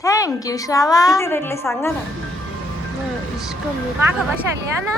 Thank you श्रावा. किती भेटले सांगा ना. मागं बसायला या ना.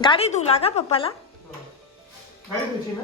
गाडी धुला का पप्पाला? काय तुझी ना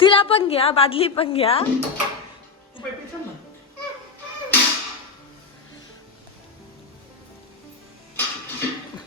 तिला पण घ्या, बादली पण घ्या. तू पेटी चल ना.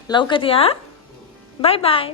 लवकर या. Bye bye.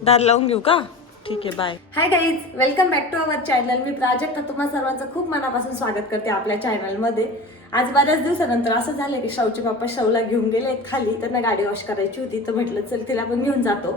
दार लावून घेऊ का? ठीक आहे, bye. Hi guys, welcome back to our channel. मी प्राजक्ता तुम्हा सर्वांचं खूप मनापासून स्वागत करते आपल्या चॅनलमध्ये. आज बऱ्याच दिवसानंतर असं झालं की शौचे पप्पा शौला घेऊन गेले खाली. त्यांना गाडी वॉश करायची होती तर म्हटलं चल तिला पण घेऊन जातो.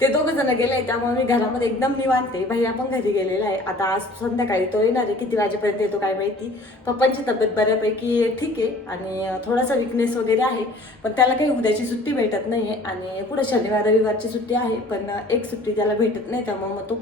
ते दोघं जण गेले त्यामुळे मी घरामध्ये एकदम निवांते. भैया पण घरी गेलेला आहे. आता आज संध्याकाळी तो येणार आहे. किती वाजेपर्यंत येतो काय माहिती. पप्पांची तब्येत बऱ्यापैकी ठीक आहे आणि थोडासा विकनेस वगैरे आहे, पण त्याला काही उद्याची सुट्टी भेटत नाही आहे आणि पुढे शनिवार रविवारची सुट्टी आहे, पण एक सुट्टी त्याला भेटत नाही. त्यामुळे मग तो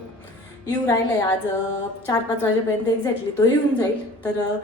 येऊ राहिलाय. आज 4-5 वाजेपर्यंत एक्झॅक्टली तो येऊन जाईल. तर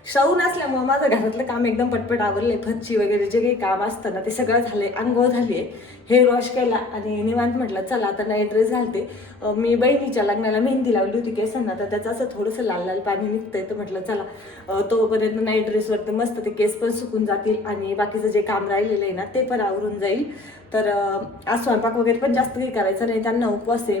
शौ नसल्यामुळे माझं घरातलं काम एकदम पटपट आवरले. फरची वगैरे जे काही काम असतं ना ते सगळं झाले. अंघोळ झाली आहे, हेअर वॉश केला आणि निवांत म्हटलं चला आता नाईट ड्रेस घालते. मी बहिणीच्या लग्नाला मेहंदी लावली होती केसांना, तर त्याचं असं थोडंसं लाल लाल पाणी निघतंय. तर म्हटलं चला तोपर्यंत नाईट ड्रेसवरती मस्त ते केस पण सुकून जातील आणि बाकीचं जे काम राहिलेलं आहे ना ते पण आवरून जाईल. तर आज स्वयंपाक वगैरे पण जास्त काही करायचं नाही, त्यांना उपवास आहे.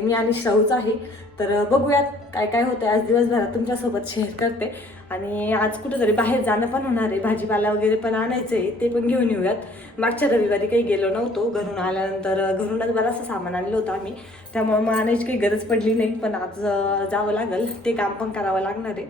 मी आणि शौच आहे. तर बघूयात काय काय होतं. आज दिवसभरात तुमच्यासोबत शेअर करते आणि आज कुठेतरी बाहेर जाणं पण होणार आहे. भाजीपाला वगैरे पण आणायचं आहे, ते पण घेऊन येऊयात. मागच्या रविवारी काही गेलो नव्हतो. घरून आल्यानंतर घरूनच बराचसं सामान आणलं होतं आम्ही, त्यामुळे मग आणायची काही गरज पडली नाही. पण आज जावं लागेल, ते काम पण करावं लागणार आहे.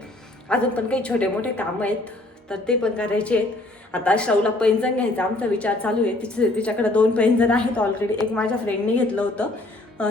अजून पण काही छोटे मोठे कामं आहेत तर ते पण करायचे आहेत. आता शौला पैंजण घ्यायचा आमचा विचार चालू आहे. तिच्याकडे 2 पैंजण आहेत ऑलरेडी. एक माझ्या फ्रेंडने घेतलं होतं,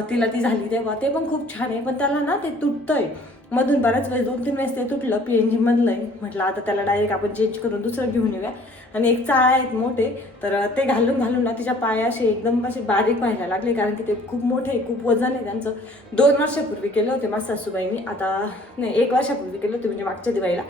तिला ती झाली तेव्हा. ते पण खूप छान आहे, पण त्याला ना ते तुटतंय मधून. बऱ्याच वेळेस 2-3 वेळेस ते तुटलं. PNG मधलं आहे. म्हटलं आता त्याला डायरेक्ट आपण चेंज करून दुसरं घेऊन येऊया. आणि एक चाळ आहेत मोठे, तर ते घालून घालून ना तिच्या पाय असे एकदम असे बारीक व्हायला लागले, कारण की ते खूप मोठे आहे, खूप वजन आहे त्यांचं. 2 वर्षापूर्वी केले होते माझ्या सासूबाईंनी. आता नाही, 1 वर्षापूर्वी केले होते, म्हणजे मागच्या दिवाळीला.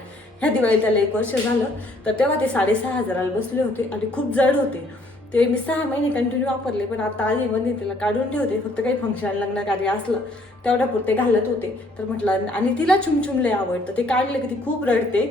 ह्या दिवाळीत त्याला 1 वर्ष झालं. तर तेव्हा ते 6,500 बसले होते आणि खूप जड होते. ते मी 6 महिने कंटिन्यू वापरले, पण आता आधीमध्ये त्याला काढून ठेवते. फक्त काही फंक्शन लग्न कार्य असलं तेवढ्या पुरते घालत होते. तर म्हटलं, आणि तिला छुमछुमले आवडतं, ते काढले की ती खूप रडते.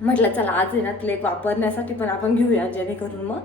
म्हटलं चला आज आहे ना तिला एक वापरण्यासाठी पण आपण घेऊया, जेणेकरून मग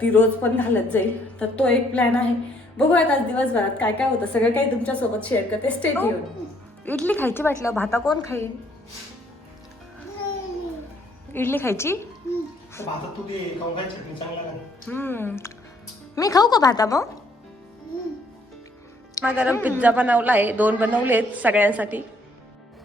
ती रोज पण घालत जाईल. तर तो एक प्लॅन आहे. बघूयात आज दिवसभरात काय काय होतं. सगळं काही तुमच्यासोबत शेअर करते. Stay tune. इडली खायची म्हटलं, भाता कोण खाईल? इडली खायची? भातात तू ते खाऊन काय चटणी चांगला लागेल. मी खाऊ का भाता मग? माझा गरम पिझ्झा बनवला आहे, 2 बनवलेत सगळ्यांसाठी.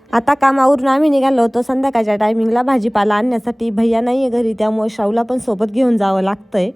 आता कामावरून आम्ही निघालो होतो संध्याकाळच्या टायमिंगला भाजीपाला आणण्यासाठी. भैया नाहीये घरी, त्यामुळे शाऊला पण सोबत घेऊन जावं लागतंय.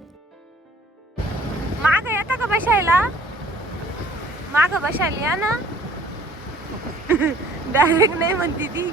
मागं येता का बसायला? मागं बसायला या ना. डायरेक्ट नाही म्हणती ती.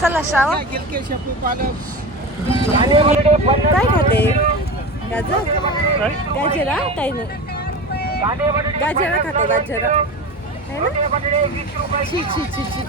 चला शाव. काय खाते? गाजर? गाजरा? काही नाही. गाजरा खाते, गाजरा. छी छी छी छी.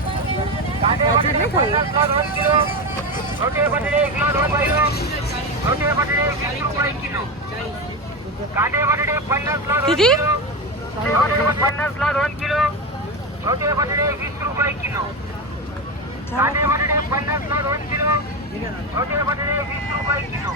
गाजर नाही खाऊ. किती? 50 ला 2 किलो. छोटे बटाटे 20 रुपये किलो. कांदे बटाटे 50 ला 2 किलो. छोटे बटाटे 20 रुपये किलो.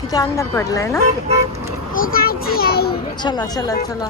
किती अंधार पडलाय ना. चला चला चला.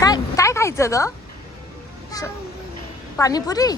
काय काय खायचं ग? पाणीपुरी?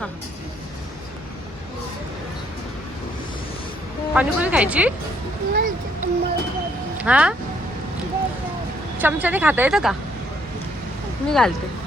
हा, पाणीपुरी खायची? हा, चमच्याने खाता येतं का? मी घालते.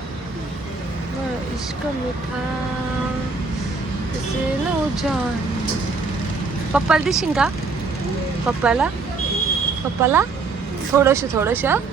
इश्क मिठा पप्पाला देशील का? पप्पाला पप्पाला थोडंसं थोडंसं.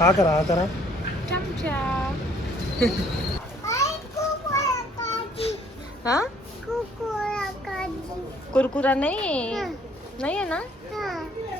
हा करा चमचा. हा, कुरकुरा नाही आहे ना?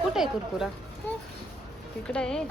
कुठे आहे कुरकुरा? तिकडे आहे.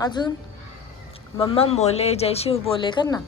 अजून बम बम बोले, जय शिव बोले कर ना.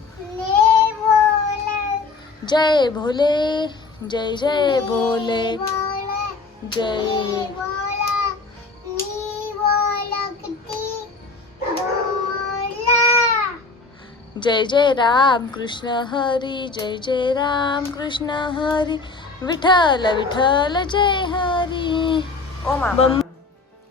जय भोले, जय जय भोले, जय जय जय राम कृष्ण हरी, जय जय राम कृष्ण हरी, विठ्ठल विठ्ठल जय हरी. ओ मामा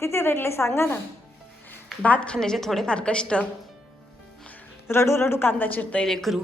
किती रडले सांगा ना. भात खाण्याचे थोडेफार कष्ट. रडू रडू कांदा चिरतय लेकरू.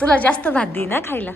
तुला जास्त भात दे ना खायला.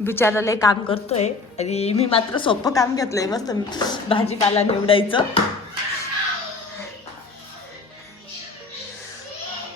बिचारा लय काम करतोय आणि मी मात्र सोपं काम घेतलंय. मस्त भाजीपाला निवडायचं.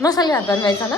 मसाले भात बनवायचा ना.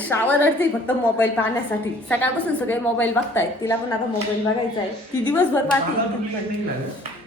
शावर रडते फक्त मोबाईल पाहण्यासाठी. सकाळपासून सगळे मोबाईल बघताय. तिला पण आता मोबाईल बघायचा आहे. ती दिवसभर पाहते.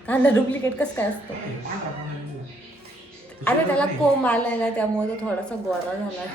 कांदा डुप्लिकेट कसं काय असतो. अरे त्याला कोंब आलाय ना, त्यामुळे तो थोडासा गोरा झाला.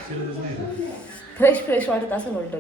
फ्रेश फ्रेश वाटत असं उलट तो.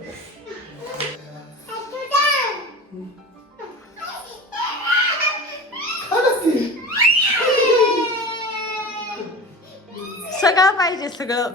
सगळं पाहिजे सगळं.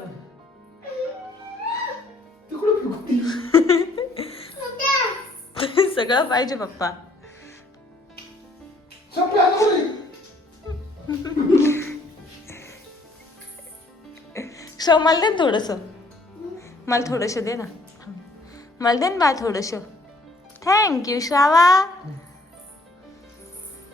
सगळं पाहिजे पप्पा. शो मला दे ना थोडस. मला थोडस दे ना. मला दे ना बा थोडस. थँक्यू श्रावा.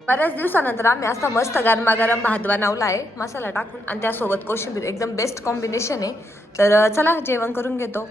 बऱ्याच दिवसानंतर आम्ही असा मस्त गरमागरम भात बनवला आहे मसाला टाकून आणि त्यासोबत कोशिंबीर. एकदम बेस्ट कॉम्बिनेशन आहे. तर चला जेवण करून घेतो.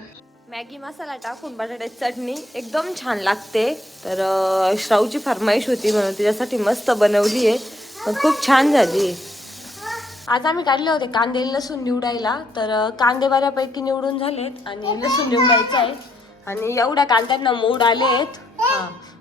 मॅगी मसाला टाकून बटाट्याची चटणी एकदम छान लागते. तर श्रावची फरमाईश होती म्हणून तिच्यासाठी मस्त बनवली आहे. पण खूप छान झाली. आज आम्ही काढले होते कांदे लसूण निवडायला. तर कांदे बऱ्यापैकी निवडून झालेत आणि लसूण निवडायचं आहे. आणि एवढ्या कांद्यांना मोड आलेत.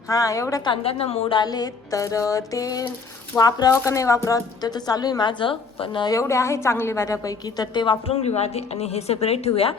हां एवढ्या कांद्यांना मोड आलेत. तर ते वापरावं का नाही वापरावं ते तर चालू आहे माझं. पण एवढे आहे चांगले बऱ्यापैकी. तर ते वापरून घेऊ आधी आणि हे सेपरेट ठेवूया.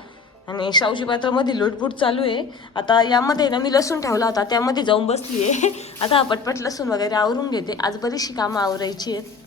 आणि शावजी पात्रामध्ये लोटपूट चालू आहे. आता यामध्ये ना मी लसूण ठेवला होता त्यामध्ये जाऊन बसली आहे. आता पटपट लसूण वगैरे आवरून घेते. आज बरीचशी कामं आवरायची आहेत.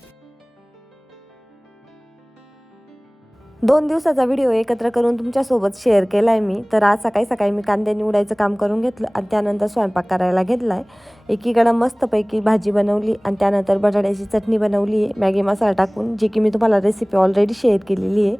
2 दिवसाचा व्हिडिओ एकत्र करून तुमच्यासोबत शेअर केला आहे मी. तर आज सकाळी सकाळी मी कांदे निवडायचं काम करून घेतलं आणि त्यानंतर स्वयंपाक करायला घेतला आहे. एकीकडं मस्तपैकी भाजी बनवली आणि त्यानंतर बटाट्याची चटणी बनवली आहे मॅगी मसाला टाकून, जी की मी तुम्हाला रेसिपी ऑलरेडी शेअर केलेली आहे.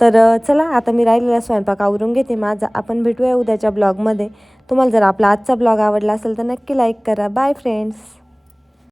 तर चला आता मी राहिलेला स्वयंपाक आवरून घेते माझा. आपण भेटूया उद्याच्या ब्लॉगमध्ये. तुम्हाला जर आपला आजचा ब्लॉग आवडला असेल तर नक्की लाईक करा. Bye friends.